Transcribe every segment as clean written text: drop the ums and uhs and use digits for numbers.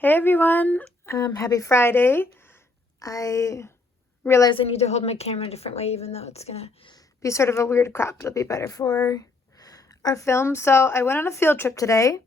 Hey everyone, happy Friday. I realize I need to hold my camera a different way, even though it's gonna be sort of a weird crop. It'll be better for our film. So I went on a field trip today,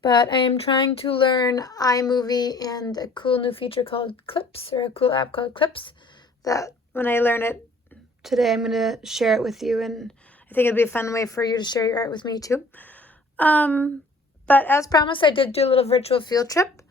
but I am trying to learn iMovie and a cool new feature called Clips, or a cool app called Clips, that when I learn it today, I'm gonna share it with you, and I think it'd be a fun way for you to share your art with me too. But as promised, I did do a little virtual field trip.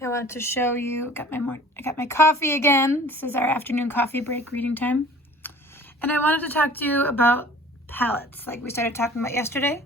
I wanted to show you, I got my coffee again. This is our afternoon coffee break reading time. And I wanted to talk to you about palettes, like we started talking about yesterday.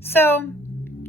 So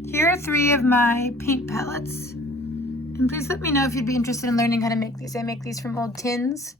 here are 3 of my paint palettes. And please let me know if you'd be interested in learning how to make these. I make these from old tins.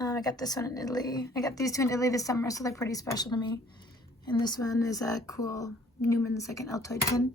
I got this one in Italy. I got these 2 in Italy this summer, so they're pretty special to me. And this one is a cool Newman's, like an Altoid tin.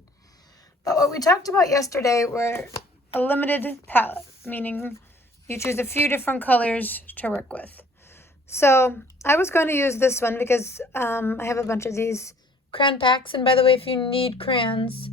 But what we talked about yesterday were a limited palette, meaning you choose a few different colors to work with. So I was going to use this one because I have a bunch of these crayon packs. And by the way, if you need crayons,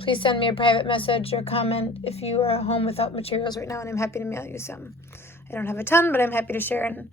please send me a private message or comment if you are home without materials right now, and I'm happy to mail you some. I don't have a ton, but I'm happy to share, and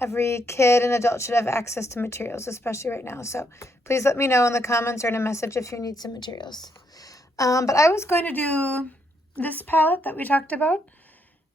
every kid and adult should have access to materials, especially right now. So please let me know in the comments or in a message if you need some materials. But I was going to do this palette that we talked about,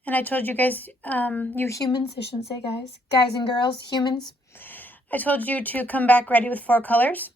and I told you guys, you humans, I shouldn't say guys and girls, humans, I told you to come back ready with 4 colors.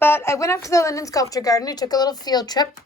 But I went up to the Linden Sculpture Garden. I took a little field trip,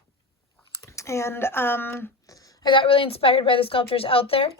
and I got really inspired by the sculptures out there.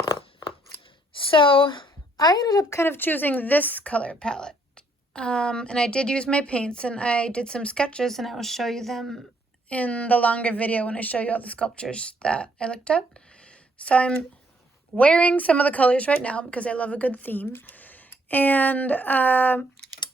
So I ended up kind of choosing this color palette, and I did use my paints, and I did some sketches, and I will show you them in the longer video when I show you all the sculptures that I looked at. So I'm wearing some of the colors right now because I love a good theme. And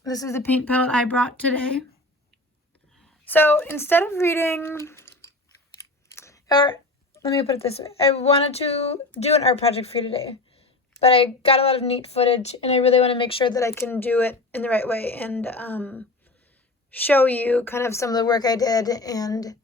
this is the paint palette I brought today. So instead of reading, or let me put it this way, I wanted to do an art project for you today, but I got a lot of neat footage, and I really want to make sure that I can do it in the right way and show you kind of some of the work I did and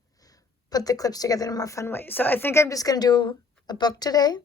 put the clips together in a more fun way. So I think I'm just going to do a book today.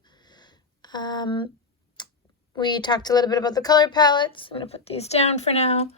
We talked a little bit about the color palettes. I'm going to put these down for now.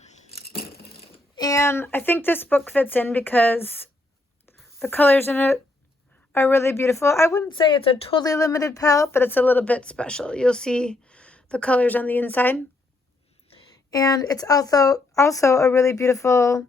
And I think this book fits in because the colors in it are really beautiful. I wouldn't say it's a totally limited palette, but it's a little bit special. You'll see the colors on the inside. And it's also a really beautiful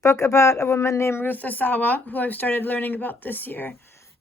book about a woman named Ruth Asawa, who I've started learning about this year.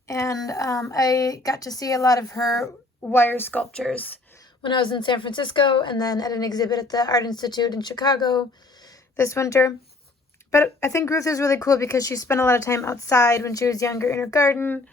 And I got to see a lot of her wire sculptures when I was in San Francisco, and then at an exhibit at the Art Institute in Chicago this winter. But I think Ruth is really cool because she spent a lot of time outside when she was younger in her garden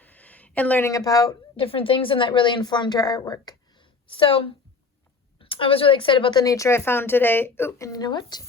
and learning about different things, and that really informed her artwork. So I was really excited about the nature I found today. Oh, and you know what?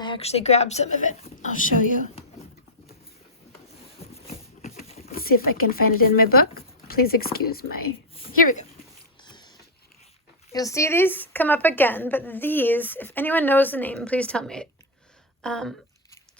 I actually grabbed some of it. I'll show you. Let's see if I can find it in my book. Please excuse my... Here we go. You'll see these come up again, but these, if anyone knows the name, please tell me. And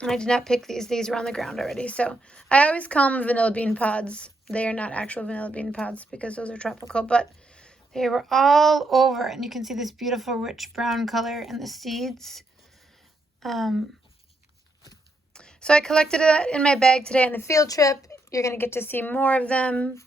I did not pick these. These were on the ground already. So I always call them vanilla bean pods. They are not actual vanilla bean pods because those are tropical, but they were all over. And you can see this beautiful rich brown color in the seeds. So I collected it in my bag today on the field trip. You're going to get to see more of them.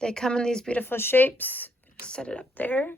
They come in these beautiful shapes. Just set it up there.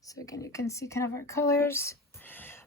So again, you can see kind of our colors.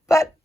But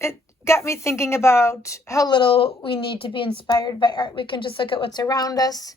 it got me thinking about how little we need to be inspired by art. We can just look at what's around us.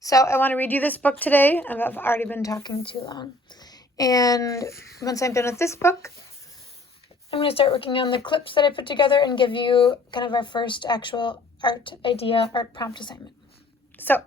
So I want to read you this book today. I've already been talking too long. And once I'm done with this book, I'm going to start working on the clips that I put together and give you kind of our first actual art prompt assignment. So,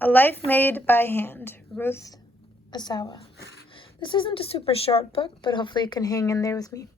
A Life Made by Hand, Ruth Asawa. This isn't a super short book, but hopefully you can hang in there with me.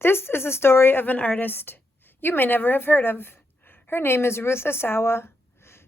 This is the story of an artist you may never have heard of. Her name is Ruth Asawa.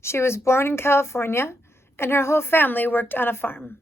She was born in California, and her whole family worked on a farm.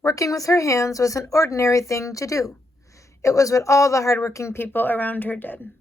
Working with her hands was an ordinary thing to do. It was what all the hardworking people around her did.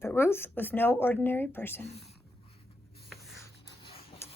But Ruth was no ordinary person.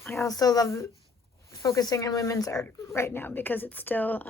I also love focusing on women's art right now because it's still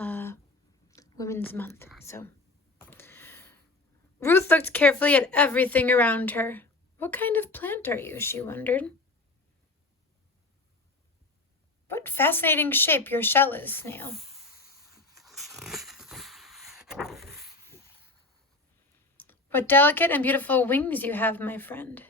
Women's Month. So Ruth looked carefully at everything around her. What kind of plant are you? She wondered. What fascinating shape your shell is, Snail. What delicate and beautiful wings you have, my friend.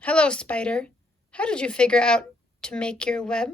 Hello, Spider. How did you figure out to make your web?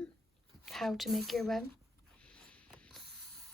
How to make your web?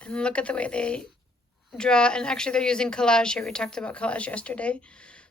And look at the way they draw. And actually, they're using collage here. We talked about collage yesterday.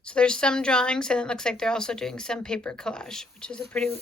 So there's some drawings, and it looks like they're also doing some paper collage, which is a pretty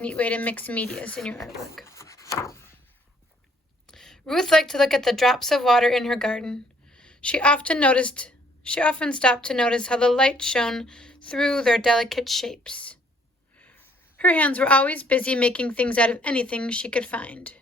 neat way to mix medias in your artwork. Ruth liked to look at the drops of water in her garden. She often stopped to notice how the light shone through their delicate shapes. Her hands were always busy making things out of anything she could find.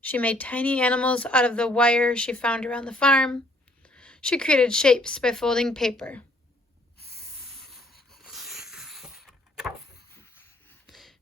She made tiny animals out of the wire she found around the farm. She created shapes by folding paper.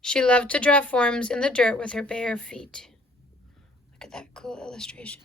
She loved to draw forms in the dirt with her bare feet. Look at that cool illustration.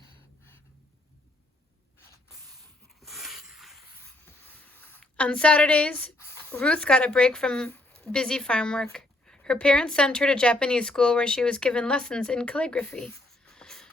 On Saturdays, Ruth got a break from busy farm work. Her parents sent her to Japanese school where she was given lessons in calligraphy.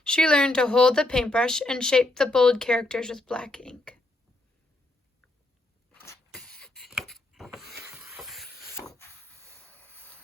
She learned to hold the paintbrush and shape the bold characters with black ink.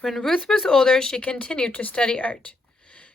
When Ruth was older, she continued to study art.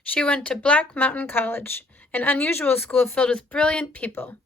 She went to Black Mountain College, an unusual school filled with brilliant people.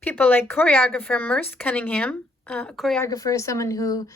People like choreographer Merce Cunningham. A choreographer is someone who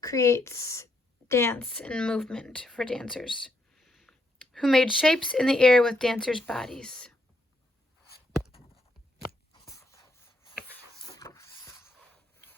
creates dance and movement for dancers, who made shapes in the air with dancers' bodies.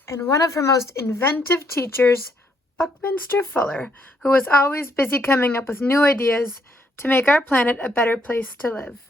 And one of her most inventive teachers, Buckminster Fuller, who was always busy coming up with new ideas to make our planet a better place to live.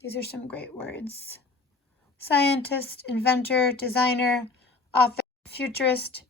These are some great words. Scientist, inventor, designer, author, futurist,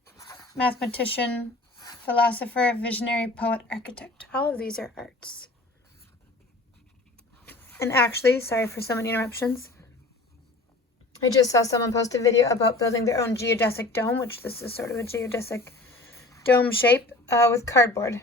mathematician, philosopher, visionary, poet, architect. All of these are arts. And actually, sorry for so many interruptions, I just saw someone post a video about building their own geodesic dome, which this is sort of a geodesic dome shape with cardboard.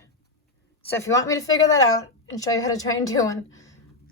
So if you want me to figure that out and show you how to try and do one,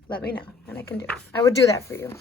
let me know, and I can do it. I would do that for you.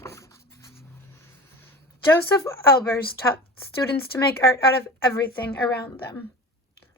Joseph Albers taught students to make art out of everything around them.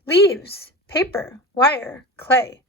Leaves, paper, wire, clay,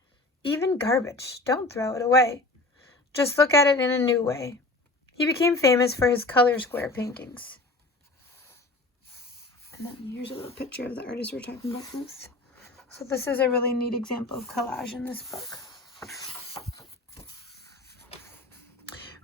even garbage. Don't throw it away. Just look at it in a new way. He became famous for his color square paintings. And then here's a little picture of the artist we're talking about, Ruth. So this is a really neat example of collage in this book.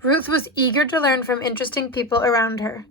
Ruth was eager to learn from interesting people around her.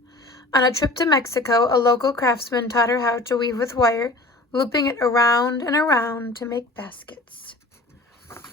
On a trip to Mexico, a local craftsman taught her how to weave with wire, looping it around and around to make baskets.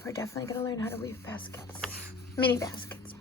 We're definitely going to learn how to weave baskets. Mini baskets.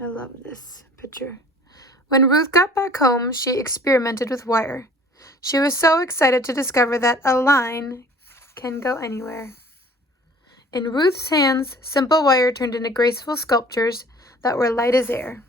I love this picture. When Ruth got back home, she experimented with wire. She was so excited to discover that a line can go anywhere. In Ruth's hands, simple wire turned into graceful sculptures that were light as air.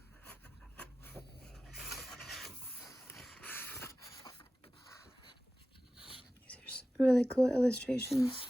These are really cool illustrations.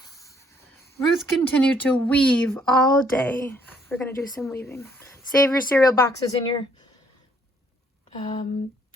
Ruth continued to weave all day. We're going to do some weaving. Save your cereal boxes in your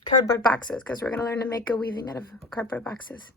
cardboard boxes, because we're going to learn to make a weaving out of cardboard boxes.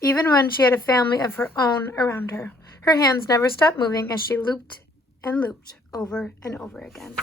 Even when she had a family of her own around her, her hands never stopped moving as she looped and looped over and over again.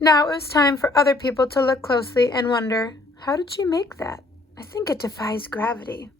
Now it was time for other people to look closely and wonder, how did she make that? I think it defies gravity.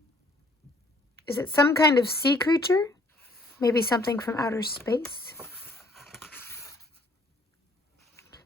Is it some kind of sea creature? Maybe something from outer space?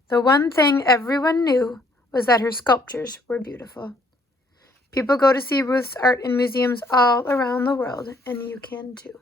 The one thing everyone knew was that her sculptures were beautiful. People go to see Ruth's art in museums all around the world, and you can too.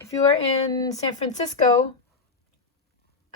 If you are in San Francisco,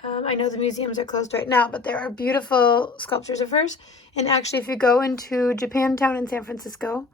I know the museums are closed right now, but there are beautiful sculptures of hers. And actually, if you go into Japantown in San Francisco,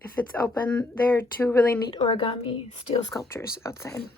if it's open, there are 2 really neat origami steel sculptures outside.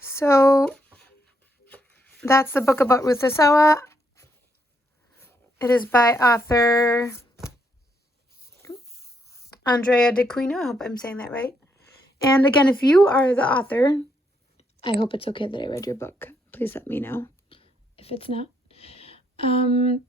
So that's the book about Ruth Asawa. It is by author Andrea DeQuino. I hope I'm saying that right. And again, if you are the author, I hope it's okay that I read your book. Please let me know if it's not. So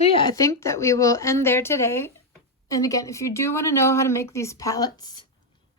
yeah, I think that we will end there today. And again, if you do want to know how to make these palettes,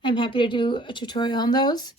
I'm happy to do a tutorial on those.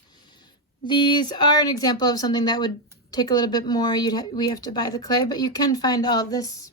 These are an example of something that would take a little bit more. We have to buy the clay, but you can find all of this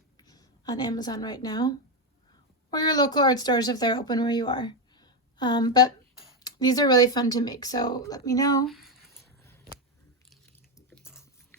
on Amazon right now, or your local art stores if they're open where you are. But these are really fun to make, so let me know.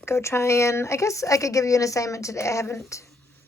Go try and, I guess I could give you an assignment today. I haven't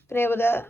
been able to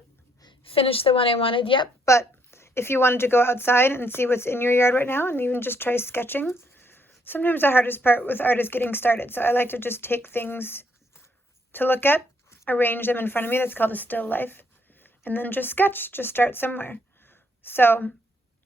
finish the one I wanted yet, but if you wanted to go outside and see what's in your yard right now and even just try sketching, sometimes the hardest part with art is getting started. So I like to just take things to look at, arrange them in front of me. That's called a still life. And then just sketch, just start somewhere. So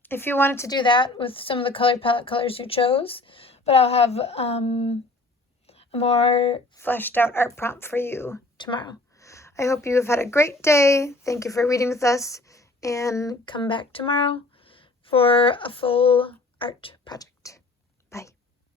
if you wanted to do that with some of the color palette colors you chose, but I'll have a more fleshed out art prompt for you tomorrow. I hope you have had a great day. Thank you for reading with us, and come back tomorrow for a full art project.